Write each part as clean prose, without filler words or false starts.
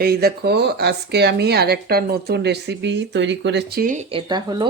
এই দেখো, আজকে আমি আরেকটা নতুন রেসিপি তৈরি করেছি। এটা হলো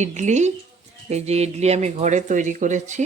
ইডলি। এই যে ইডলি আমি ঘরে তৈরি করেছি।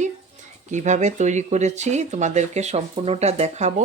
কিভাবে তৈরি করেছি তোমাদেরকে সম্পূর্ণটা দেখাবো।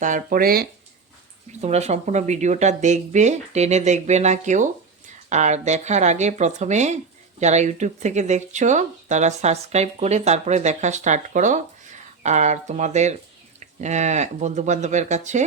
তারপরে তোমরা সম্পূর্ণ ভিডিওটা দেখবে, টেনে দেখবে না কেউ। আর দেখার আগে প্রথমে যারা ইউটিউব থেকে দেখছো তারা সাবস্ক্রাইব করে তারপরে দেখা স্টার্ট করো। আর তোমাদের বন্ধুবান্ধবের কাছে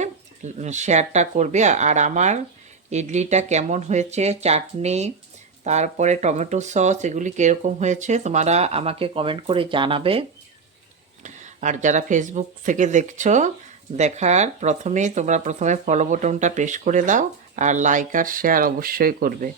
শেয়ারটা করবে। আর আমার ইডলিটা কেমন হয়েছে, চাটনি, তারপরে টমেটো সস, এগুলি কীরকম হয়েছে তোমরা আমাকে কমেন্ট করে জানাবে। আর যারা ফেসবুক থেকে দেখছো, দেখার প্রথমেই তোমরা প্রথমে ফলো বাটনটা প্রেস করে দাও আর লাইক আর শেয়ার অবশ্যই করবে।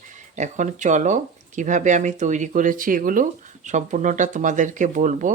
এখন চলো কিভাবে আমি তৈরি করেছি এগুলো সম্পূর্ণটা তোমাদেরকে বলবো।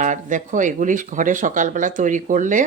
আর দেখো, এগুলি ঘরে সকালবেলা তৈরি করলে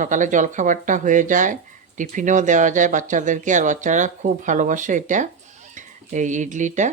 সকালে জলখাবারটা হয়ে যায়, টিফিনেও দেওয়া যায় বাচ্চাদেরকে, আর বাচ্চারা খুব ভালোবাসে এটা, এই ইডলিটা।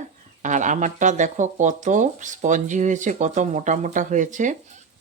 আর আমারটা দেখো কত স্পঞ্জি হয়েছে, কত মোটা মোটা হয়েছে।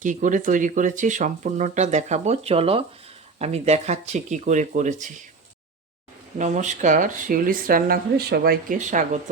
কি করে তৈরি করেছি সম্পূর্ণটা দেখাবো, চলো আমি দেখাচ্ছি কি করে করেছি। নমস্কার, শিউলিস রান্নাঘরে সবাইকে স্বাগত।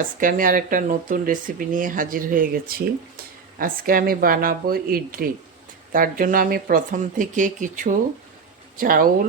আজকে আমি আর একটা নতুন রেসিপি নিয়ে হাজির হয়ে গেছি। আজকে আমি বানাবো ইডলি। তার জন্য আমি প্রথম থেকে কিছু চাউল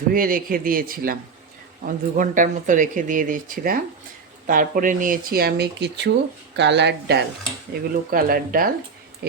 ধুয়ে রেখে দিয়েছিলাম, 2 ঘন্টার মতো রেখে দিয়েছিলাম। তারপরে নিয়েছি আমি কিছু কালার ডাল, এগুলো কালার ডাল,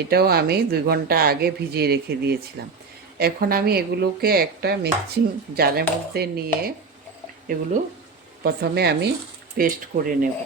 এটাও আমি 2 ঘন্টা আগে ভিজিয়ে রেখে দিয়েছিলাম। এখন আমি এগুলোকে একটা মিক্সিং জারের মধ্যে নিয়ে এগুলো প্রথমে আমি পেস্ট করে নেব।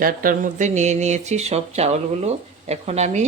জারটার মধ্যে নিয়ে নিয়েছি সব চাউলগুলো। এখন আমি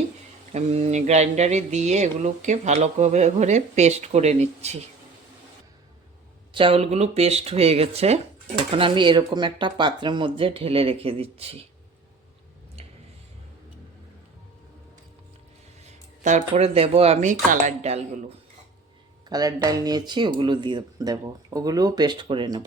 গ্রাইন্ডারে দিয়ে এগুলোকে ভালো করে পেস্ট করে নিচ্ছি। চাউলগুলো পেস্ট হয়ে গেছে। এখন আমি এরকম একটা পাত্রের মধ্যে ঢেলে রেখে দিচ্ছি। তারপরে দেব আমি কালার ডালগুলো। কালার ডাল নিয়েছি, ওগুলো দিয়ে দেব, ওগুলোও পেস্ট করে নেব।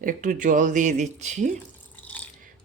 একটু জল দিয়ে দিচ্ছি,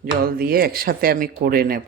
জল দিয়ে একসাথে আমি করে নেব।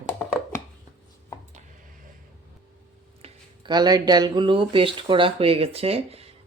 কালার ডালগুলো পেস্ট করা হয়ে গেছে।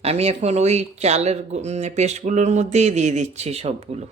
আমি এখন ওই চালের পেস্টগুলোর মধ্যেই দিয়ে দিচ্ছি সবগুলো।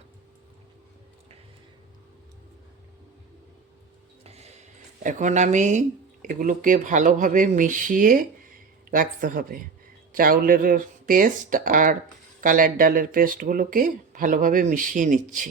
এখন আমি এগুলোকে ভালোভাবে মিশিয়ে রাখতে হবে। চাউলের পেস্ট আর কালার ডালের পেস্টগুলোকে ভালোভাবে মিশিয়ে নিচ্ছি।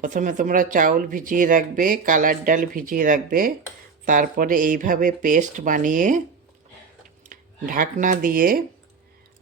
প্রথমে তোমরা চাউল ভিজিয়ে রাখবে, কালার ডাল ভিজিয়ে রাখবে, তারপরে এইভাবে পেস্ট বানিয়ে ঢাকনা দিয়ে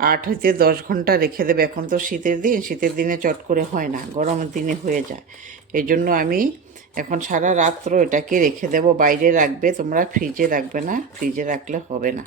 8 হইতে 10 ঘন্টা রেখে দেবে। এখন তো শীতের দিন, শীতের দিনে চট করে হয় না, গরমের দিনে হয়ে যায়। এই জন্য আমি এখন সারা রাত্র এটাকে রেখে দেব। বাইরে রাখবে তোমরা, ফ্রিজে রাখবে না, ফ্রিজে রাখলে হবে না।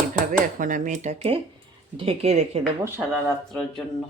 এইভাবে এখন আমি এটাকে ঢেকে রেখে দেবো সারা রাত্রের জন্য।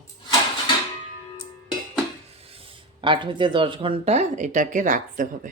8 হইতে 10 ঘন্টা এটাকে রাখতে হবে।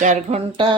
4 ঘন্টা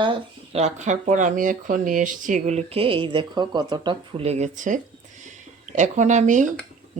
রাখার পর আমি এখন নিয়ে এসেছি এগুলিকে। এই দেখো কতটা ফুলে গেছে। এখন আমি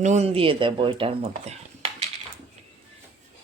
নুন দিয়ে দেব এটার মধ্যে।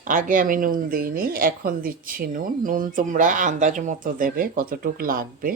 আগে আমি নুন দিইনি, এখন দিচ্ছি নুন। নুন তোমরা আন্দাজ মতো দেবে কতটুকু লাগবে।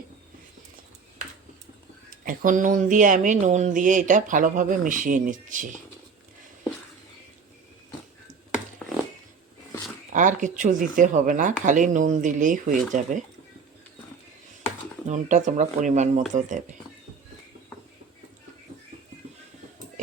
এখন নুন দিয়ে এটা ভালোভাবে মিশিয়ে নিচ্ছি। আর কিচ্ছু দিতে হবে না, খালি নুন দিলেই হয়ে যাবে। নুনটা তোমরা পরিমাণ মতো দেবে।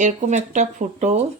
এরকম একটা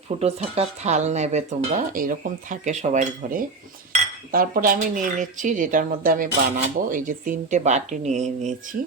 ফুটো থাকা থাল নেবে তোমরা, এরকম থাকে সবার ঘরে। তারপরে আমি নিয়ে নিচ্ছি যেটার মধ্যে আমি বানাবো। এই যে 3টে বাটি নিয়ে নিয়েছি।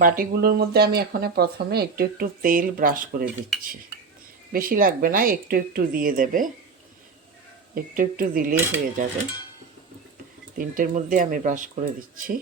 বাটিগুলোর মধ্যে আমি এখন প্রথমে একটু একটু তেল ব্রাশ করে দিচ্ছি। বেশি লাগবে না, একটু একটু দিয়ে দেবে, একটু একটু দিলেই হয়ে যাবে। 3টের মধ্যে আমি ব্রাশ করে দিচ্ছি।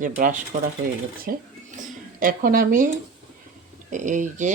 যে ব্রাশ করা হয়ে গেছে। এখন আমি এই যে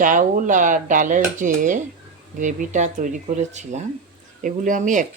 চাউল আর ডালের যে গ্রেভিটা তৈরি করেছিলাম, এগুলো আমি এক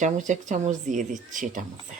চামচ দিয়ে দিচ্ছি এটার মধ্যে।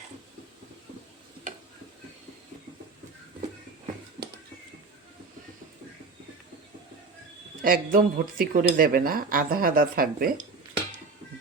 একদম ভর্তি করে দেবে না, আধা আধা থাকবে।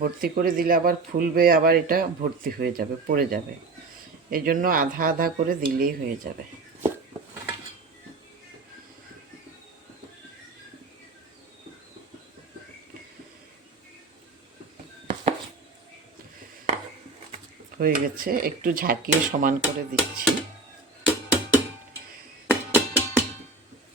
ভর্তি করে দিলে আবার ফুলবে, আবার এটা ভর্তি হয়ে যাবে, পড়ে যাবে। এই জন্য আধা আধা করে দিলেই হয়ে যাবে। হয়ে গেছে, একটু ঝাঁকিয়ে সমান করে দিচ্ছি।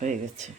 হয়ে গেছে।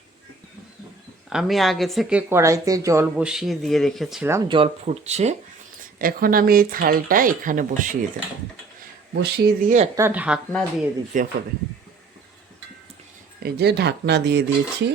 আমি আগে থেকে কড়াইতে জল বসিয়ে দিয়ে রেখেছিলাম, জল ফুটছে। এখন আমি এই থালটা এখানে বসিয়ে দেব। বসিয়ে দিয়ে একটা ঢাকনা দিয়ে দিতে হবে। এই যে ঢাকনা দিয়ে দিয়েছি।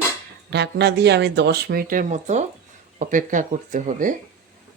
ঢাকনা দিয়ে আমি 10 মিনিটের মতো অপেক্ষা করতে হবে।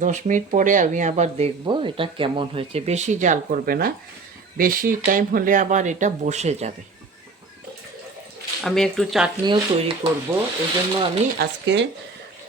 10 মিনিট পরে আমি আবার দেখব এটা কেমন হয়েছে। বেশি জাল করবে না, বেশি টাইম হলে আবার এটা বসে যাবে। আমি একটু চাটনিও তৈরি করব, এই জন্য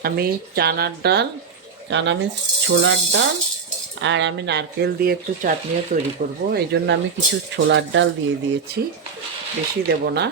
আমি চানার ডাল, চানা মিন্স ছোলার ডাল, আর আমি নারকেল দিয়ে একটু চাটনিও তৈরি করব। এই জন্য আমি কিছু ছোলার ডাল দিয়ে দিয়েছি, বেশি দেব না,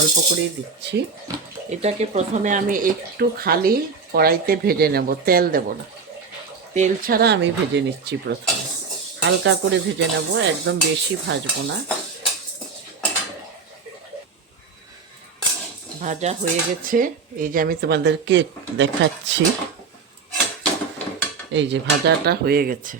অল্প করেই দিচ্ছি। এটাকে প্রথমে আমি একটু খালি কড়াইতে ভেজে নেব, তেল দেব না, তেল ছাড়া আমি ভেজে নিচ্ছি। প্রথমে হালকা করে ভেজে নেব, একদম বেশি ভাজবো না। ভাজা হয়ে গেছে, এই যে আমি তোমাদেরকে দেখাচ্ছি। এই যে ভাজাটা হয়ে গেছে,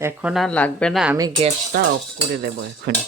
এখন আর লাগবে না, আমি গ্যাসটা অফ করে দেব এখনই।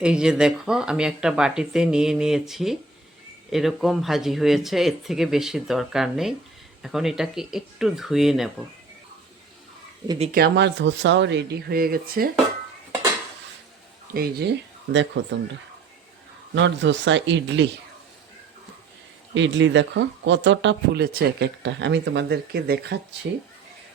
এই যে দেখো, আমি একটা বাটিতে নিয়ে নিয়েছি, এরকম ভাজি হয়েছে, এর থেকে বেশি দরকার নেই। এখন এটাকে একটু ধুয়ে নেব। এদিকে আমার ধোসাও রেডি হয়ে গেছে। এই যে দেখো তোমরা, নট ধোসা, ইডলি। ইডলি দেখো কতটা ফুলেছে এক একটা, আমি তোমাদেরকে দেখাচ্ছি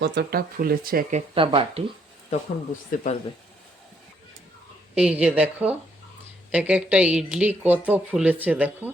কতটা ফুলেছে এক একটা বাটি, তখন বুঝতে পারবে। এই যে দেখো, এক একটা ইডলি কত ফুলেছে দেখো।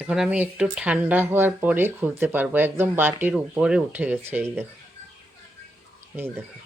এখন আমি একটু ঠান্ডা হওয়ার পরে খুলতে পারবো, একদম বাটির উপরে উঠে গেছে। এই দেখো, এই দেখো,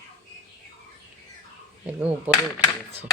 একদম উপরে উঠে গেছে।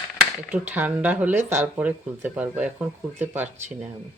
একটু ঠান্ডা হলে তারপরে খুলতে পারবো, এখন খুলতে পারছি না আমি।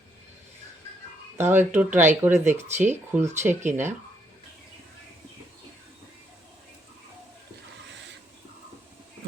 তাও একটু ট্রাই করে দেখছি খুলছে কিনা।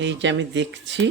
এই যে আমি দেখছি,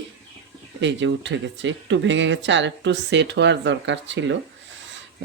এই যে উঠে গেছে, একটু ভেঙে গেছে, আর একটু সেট হওয়ার দরকার ছিল,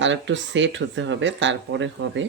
আর একটু সেট হতে হবে, তারপরে হবে।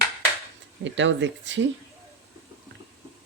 এটাও দেখছি,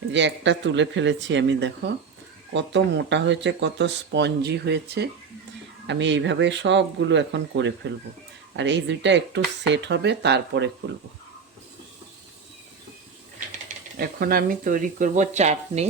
এই যে একটা তুলে ফেলেছি আমি, দেখো কত মোটা হয়েছে, কত স্পঞ্জি হয়েছে। আমি এইভাবে সবগুলো এখন করে ফেলবো, আর এই দুইটা একটু সেট হবে, তারপরে খুলবো। এখন আমি তৈরি করব চাটনি।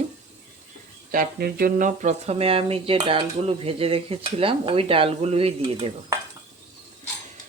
চাটনির জন্য প্রথমে আমি যে ডালগুলো ভেজে রেখেছিলাম ওই ডালগুলোই দিয়ে দেব।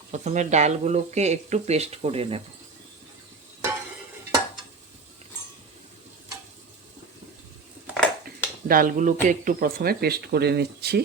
প্রথমে ডালগুলোকে একটু পেস্ট করে নেব। ডালগুলোকে একটু প্রথমে পেস্ট করে নিচ্ছি।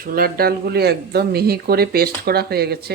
ছোলার ডালগুলি একদম মিহি করে পেস্ট করা হয়ে গেছে।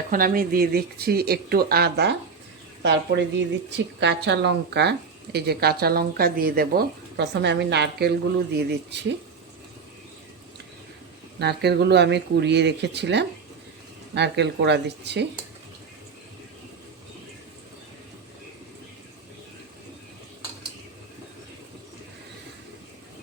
এখন আমি দিয়ে দিচ্ছি একটু আদা, তারপরে দিয়ে দিচ্ছি কাঁচা লঙ্কা। এই যে কাঁচা লঙ্কা দিয়ে দেব। প্রথমে আমি নারকেলগুলো দিয়ে দিচ্ছি। নারকেলগুলো আমি কুড়িয়ে রেখেছিলাম, নারকেল কোড়া দিচ্ছি।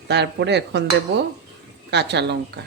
তারপরে এখন দেব কাঁচা লঙ্কা,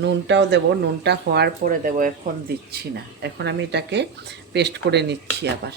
নুনটাও দেব, নুনটা হওয়ার পরে দেব, এখন দিচ্ছি না। এখন আমি এটাকে পেস্ট করে নিচ্ছি। আবার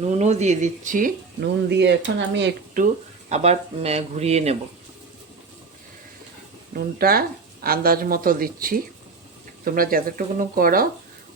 নুনও দিয়ে দিচ্ছি। নুন দিয়ে এখন আমি একটু আবার ঘুরিয়ে নেব। নুনটা আন্দাজ মতো দিচ্ছি, তোমরা যতটুকুনো করো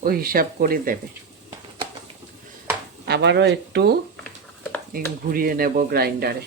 ওই হিসাব করে দেবে। আবারও একটু ঘুরিয়ে নেব গ্রাইন্ডারে।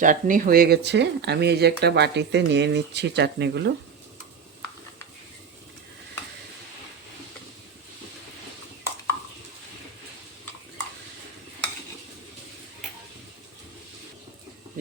চাটনি হয়ে গেছে, আমি এই যে একটা বাটিতে নিয়ে নিচ্ছি চাটনিগুলো।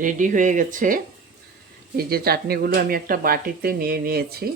রেডি হয়ে গেছে। এই যে চাটনিগুলো আমি একটা বাটিতে নিয়ে নিয়েছি,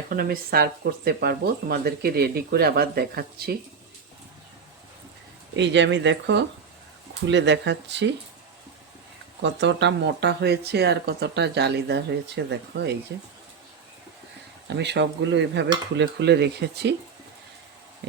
এখন আমি সার্ভ করতে পারবো। তোমাদেরকে রেডি করে আবার দেখাচ্ছি। এই যে আমি দেখো খুলে দেখাচ্ছি কতটা মোটা হয়েছে আর কতটা জালিদার হয়েছে। দেখো এই যে আমি সবগুলো এইভাবে খুলে খুলে রেখেছি।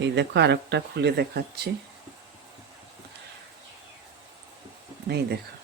এই দেখো আরেকটা খুলে দেখাচ্ছি। এই দেখো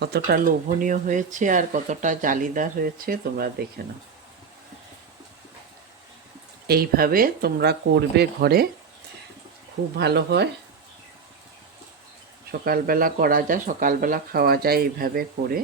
কতটা লোভনীয় হয়েছে আর কতটা জালিদার হয়েছে, তোমরা দেখে নাও। এইভাবে তোমরা করবে ঘরে, খুব ভালো হয়। সকালবেলা করা যায়, সকালবেলা খাওয়া যায় এইভাবে করে।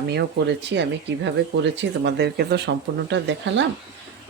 আমিও করেছি, আমি কিভাবে করেছি তোমাদেরকে তো সম্পূর্ণটা দেখালাম।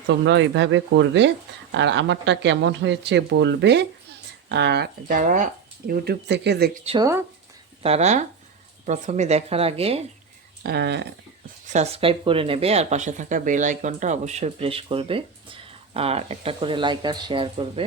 তোমরাও এইভাবে করবে আর আমারটা কেমন হয়েছে বলবে। আর যারা ইউটিউব থেকে দেখছো তারা প্রথমে দেখার আগে সাবস্ক্রাইব করে নেবে আর পাশে থাকা বেল আইকনটা অবশ্যই প্রেস করবে আর একটা করে লাইক আর শেয়ার করবে।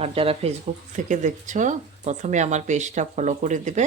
আর যারা ফেসবুক থেকে দেখছো প্রথমে আমার পেজটা ফলো করে দিবে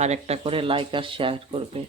আর একটা করে লাইক আর শেয়ার করবে।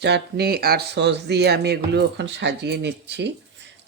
চাটনি আর সস দিয়ে আমি এগুলো এখন সাজিয়ে নিচ্ছি,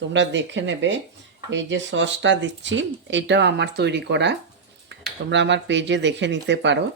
তোমরা দেখে নেবে। এই যে সসটা দিচ্ছি এটাও আমার তৈরি করা, তোমরা আমার পেজে দেখে নিতে পারো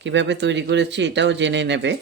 কিভাবে তৈরি করেছি, এটাও জেনে নেবে।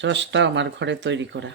সসটাও আমার ঘরে তৈরি করা।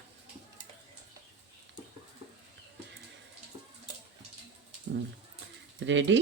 রেডি।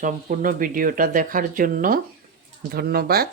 সম্পূর্ণ ভিডিওটা দেখার জন্য ধন্যবাদ।